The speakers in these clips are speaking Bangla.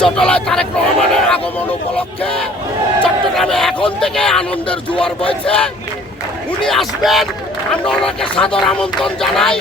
উচ্চতলায় তারেক রহমানের আগমন উপলক্ষে চট্টগ্রামে এখন থেকে আনন্দের জোয়ার বইছে। উনি আসবেন, আমরা ওনাকে সাদর আমন্ত্রণ জানাই।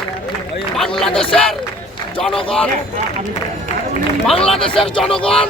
বাংলাদেশের জনগণ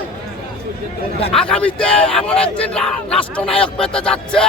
আগামীতে এমন একজন রাষ্ট্রনায়ক পেতে যাচ্ছে।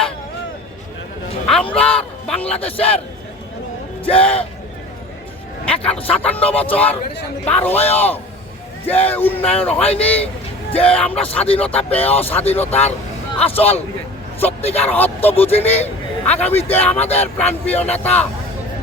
আমরা বাংলাদেশের যে 57 বছর পার হয়েও যে উন্নয়ন হয়নি, যে আমরা স্বাধীনতা পেয়েও স্বাধীনতার আসল সত্যিকার অর্থ বুঝিনি, আগামীতে আমাদের প্রাণপ্রিয় নেতা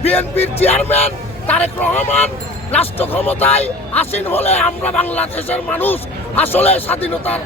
বিএনপির চেয়ারম্যান তারেক রহমান রাষ্ট্র ক্ষমতায় আসীন হলে আমরা বাংলাদেশের মানুষ আসলে স্বাধীনতার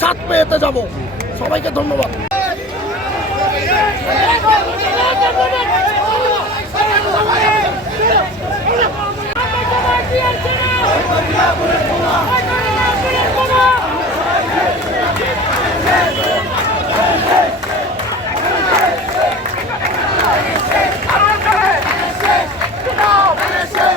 স্বাদ পেতে যাব। সবাইকে ধন্যবাদ।